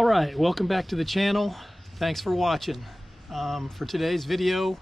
All right, welcome back to the channel. Thanks for watching. For today's video,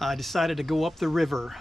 I decided to go up the river.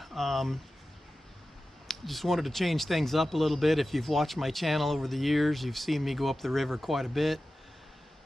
Just wanted to change things up a little bit. If you've watched my channel over the years, you've seen me go up the river quite a bit.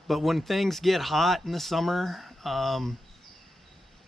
But when things get hot in the summer,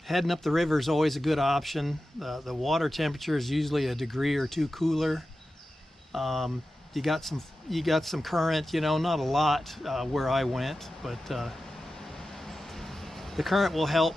heading up the river is always a good option. The water temperature is usually a degree or two cooler. You got some current, you know, not a lot where I went, but the current will help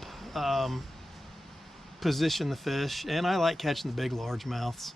position the fish, and I like catching the big largemouths.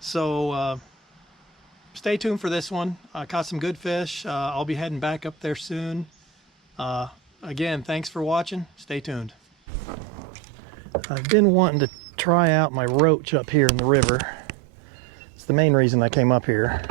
So stay tuned for this one. I caught some good fish. I'll be heading back up there soon. Again, thanks for watching. Stay tuned. I've been wanting to try out my roach up here in the river. It's the main reason I came up here.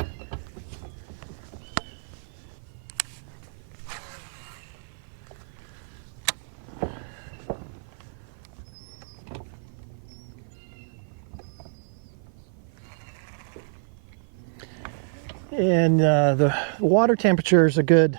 And the water temperature is a good,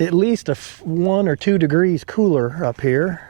at least 1 or 2 degrees cooler up here,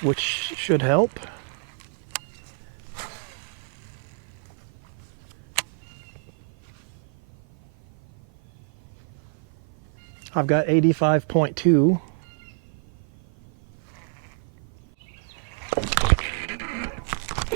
which should help. I've got 85.2.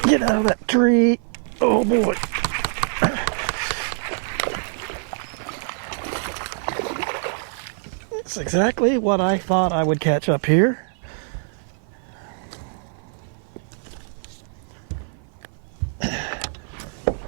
Get out of that tree. Oh boy. It's exactly what I thought I would catch up here.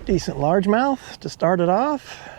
Decent largemouth to start it off.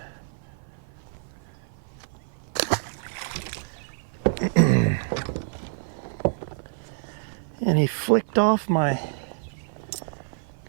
And he flicked off my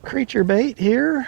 creature bait here.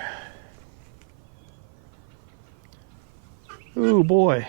Ooh boy.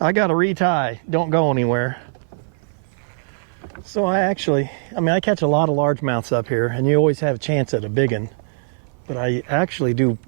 I got to retie. Don't go anywhere. So I catch a lot of largemouths up here, and you always have a chance at a big one. But I actually do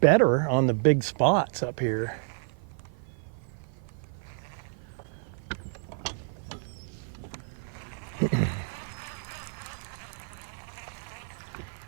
better on the big spots up here.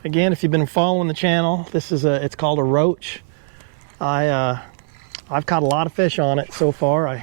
Again, if you've been following the channel, it's called a roach. I've caught a lot of fish on it so far.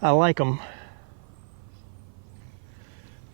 I like them.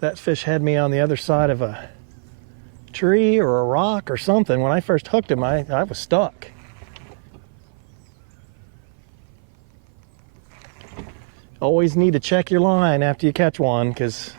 That fish had me on the other side of a tree or a rock or something. When I first hooked him, I was stuck. Always need to check your line after you catch one, because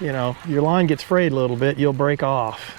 you know, your line gets frayed a little bit, you'll break off.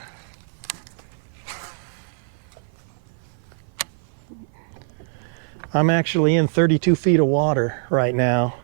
I'm actually in 32 feet of water right now,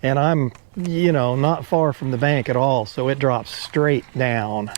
and I'm, you know, not far from the bank at all, so it drops straight down.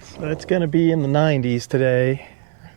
So it's going to be in the 90s today.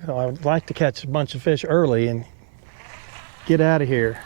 So I would like to catch a bunch of fish early and get out of here.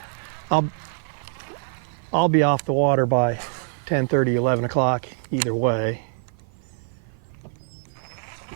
I'll be off the water by 10:30, 11 o'clock either way.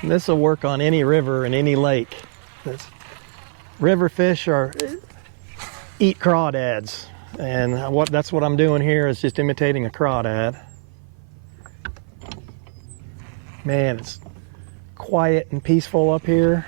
This will work on any river and any lake. River fish eat crawdads, and that's what I'm doing here, is just imitating a crawdad. Man, it's quiet and peaceful up here.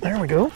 There we go.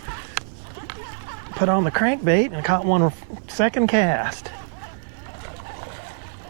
Put on the crankbait and caught one second cast.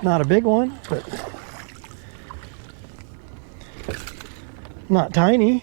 Not a big one, but not tiny.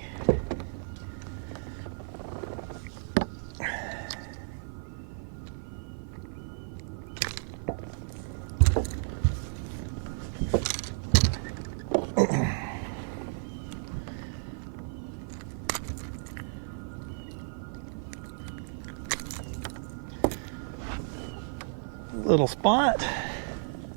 Little spot.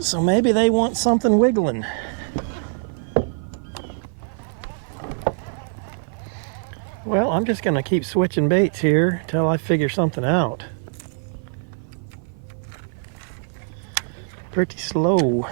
So maybe they want something wiggling. Well, I'm just gonna keep switching baits here till I figure something out. Pretty slow.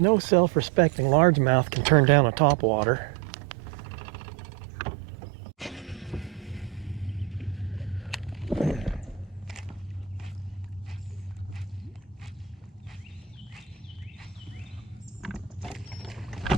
No self-respecting largemouth can turn down a topwater.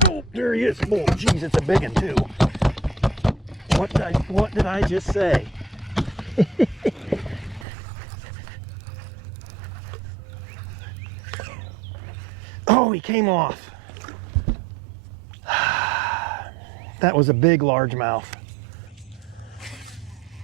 Oh, there he is. Oh, geez, it's a big one too. What did I just say? Oh, he came off. That was a big largemouth.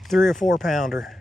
3 or 4 pounder.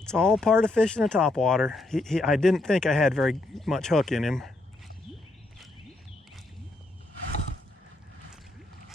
It's all part of fishing a topwater. I didn't think I had very much hook in him.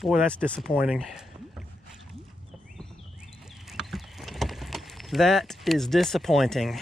Boy, that's disappointing. That is disappointing.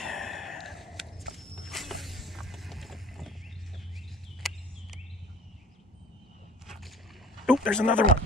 Oh, there's another one.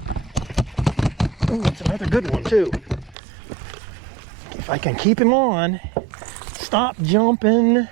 Oh, that's another good one too. If I can keep him on, stop jumping.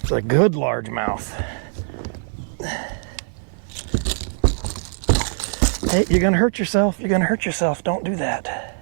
It's a good largemouth. Hey, you're gonna hurt yourself. You're gonna hurt yourself. Don't do that.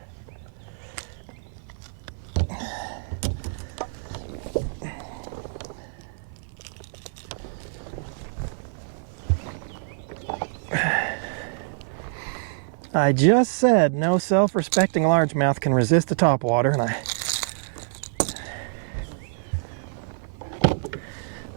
I just said no self-respecting largemouth can resist a topwater, and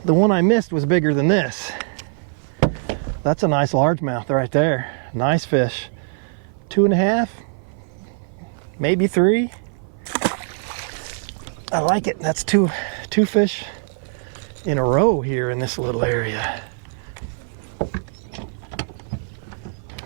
the one I missed was bigger than this. That's a nice largemouth right there. Nice fish. 2.5, maybe 3. I like it. That's two fish in a row here in this little area.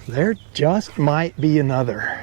There just might be another.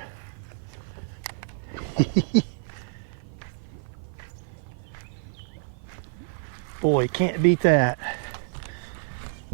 Boy, can't beat that.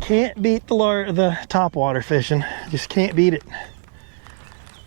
Can't beat the topwater fishing. Just can't beat it.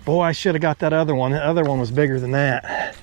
Boy, I should have got that other one. The other one was bigger than that.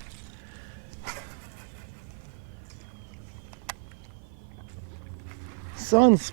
Sun's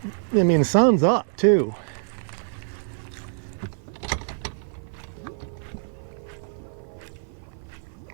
up too.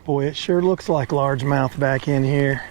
Boy, it sure looks like largemouth back in here.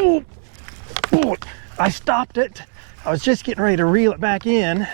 Oh, boy, I stopped it. I was just getting ready to reel it back in,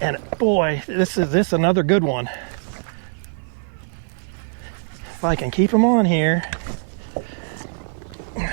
and boy, this is another good one. If I can keep him on here. Yeah,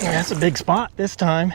that's a big spot this time.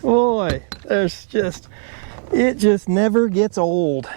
Boy, it just never gets old.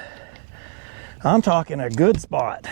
I'm talking a good spot.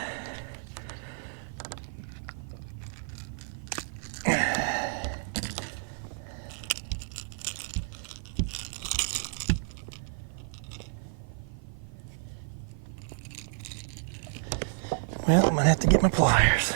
Well, I'm gonna have to get my pliers.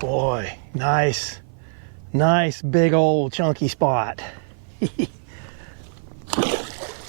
Boy, nice big old chunky spot.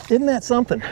Isn't that something?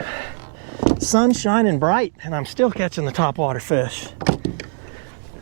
Sun's shining bright and I'm still catching the topwater fish.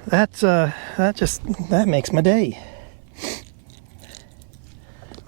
That makes my day.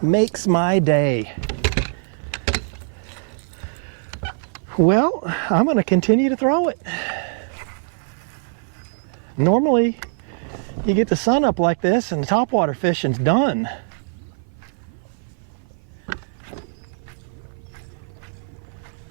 Makes my day. Well, I'm going to continue to throw it. Normally, you get the sun up like this and the topwater fishing's done.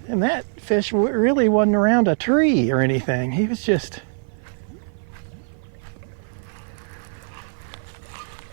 And that fish really wasn't around a tree or anything. He was just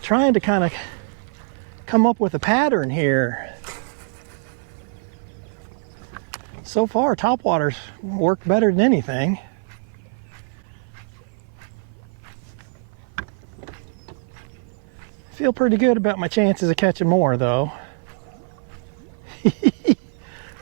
trying to kind of come up with a pattern here. So far, topwater's worked better than anything. Feel pretty good about my chances of catching more, though.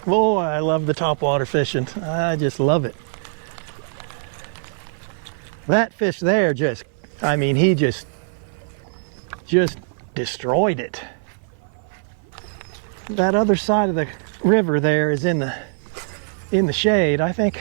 Boy, I love the topwater fishing. I just love it. That fish there just, I mean, he just destroyed it. That other side of the river there is in the shade. I think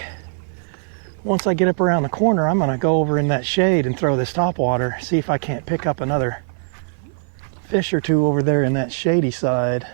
once I get up around the corner, I'm gonna go over in that shade and throw this topwater, see if I can't pick up another fish or two over there in that shady side.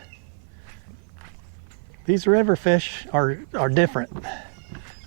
These river fish are different.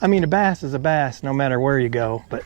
I mean, a bass is a bass no matter where you go, but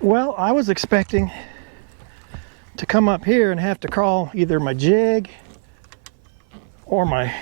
well, I was expecting to come up here and have to crawl either my jig or my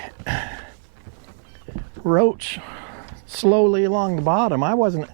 roach slowly along the bottom. I wasn't,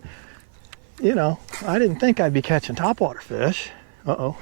you know, I didn't think I'd be catching topwater fish. Uh-oh.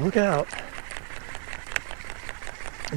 Look out.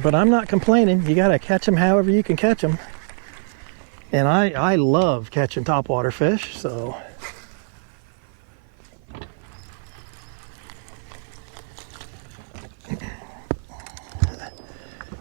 But I'm not complaining. You gotta catch them however you can catch them. And I love catching topwater fish, so.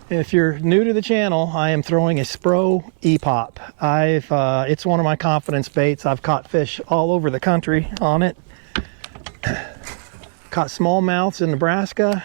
If you're new to the channel, I am throwing a Spro E-Pop. It's one of my confidence baits. I've caught fish all over the country on it. Caught smallmouths in Nebraska.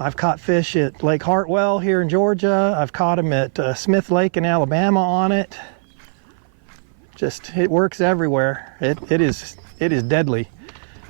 I've caught fish at Lake Hartwell here in Georgia. I've caught them at Smith Lake in Alabama on it. Just, it works everywhere. It is deadly.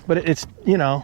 But it's, you know,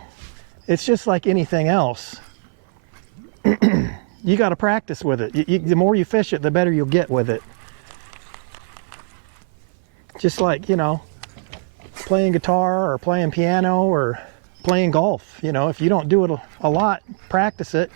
it's just like anything else. You got to practice with it. The more you fish it, the better you'll get with it. Just like, you know, playing guitar or playing piano or playing golf. You know, if you don't do it a lot, practice it,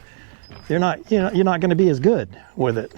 you're not going to be as good with it.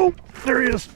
Oh, there he is.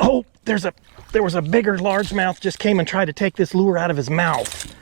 Oh, there was a bigger largemouth just came and tried to take this lure out of his mouth.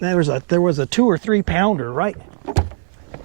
There was a 2 or 3 pounder, right?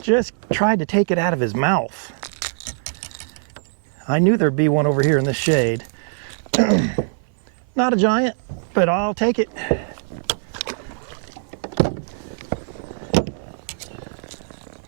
Just tried to take it out of his mouth. I knew there'd be one over here in the shade. Not a giant, but I'll take it.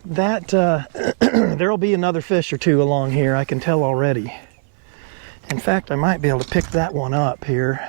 That there'll be another fish or two along here, I can tell already. In fact, I might be able to pick that one up here.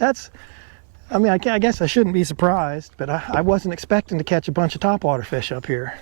I mean, I guess I shouldn't be surprised, but I wasn't expecting to catch a bunch of topwater fish up here.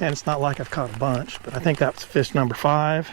And it's not like I've caught a bunch, but I think that was fish number 5.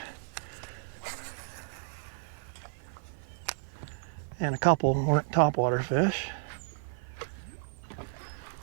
And a couple weren't topwater fish.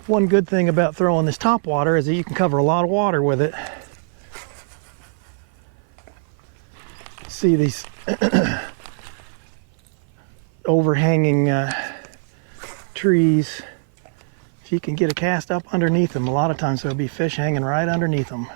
One good thing about throwing this topwater is that you can cover a lot of water with it. See these overhanging trees. If you can get a cast up underneath them, a lot of times there'll be fish hanging right underneath them.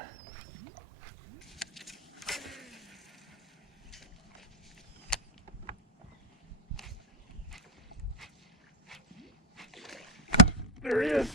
There he is.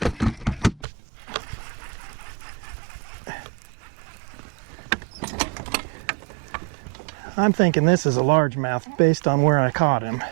I'm thinking this is a largemouth based on where I caught him.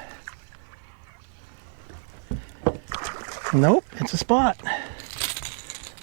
Nope, it's a spot.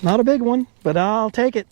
Not a big one, but I'll take it.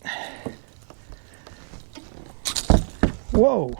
Whoa.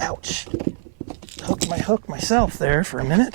Ouch. Hooked my hook myself there for a minute.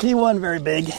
He wasn't very big.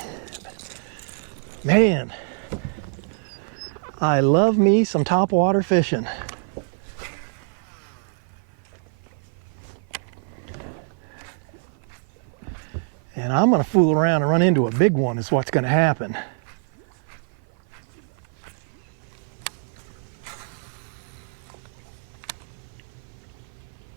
Man, I love me some topwater fishing. And I'm going to fool around and run into a big one is what's going to happen.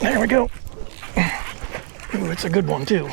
There we go. Ooh, it's a good one too.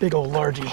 Big old largie.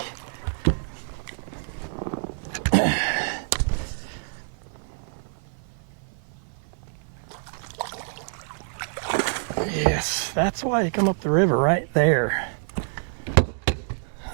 Yes, that's why you come up the river right there.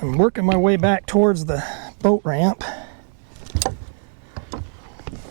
I'm working my way back towards the boat ramp.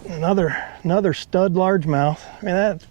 Another stud largemouth. I mean, that's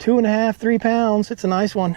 2.5, 3 pounds. It's a nice one.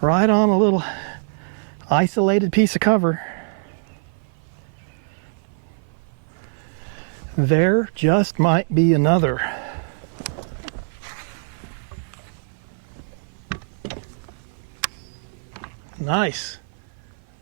Right on a little isolated piece of cover. There just might be another.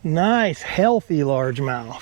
Nice, healthy largemouth.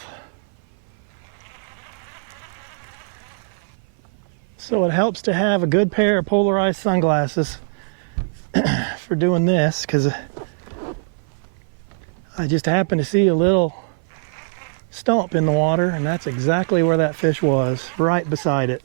So it helps to have a good pair of polarized sunglasses for doing this, because I just happened to see a little stump in the water, and that's exactly where that fish was, right beside it.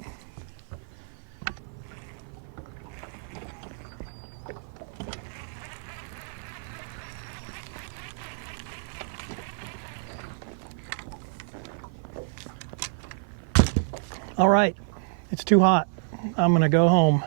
All right, it's too hot. I'm gonna go home.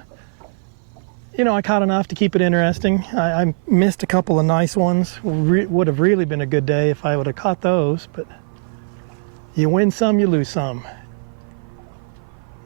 You know, I caught enough to keep it interesting. I missed a couple of nice ones. Would have really been a good day if I would have caught those, but you win some, you lose some.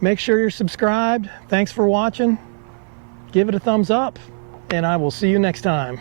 Make sure you're subscribed. Thanks for watching. Give it a thumbs up, and I will see you next time.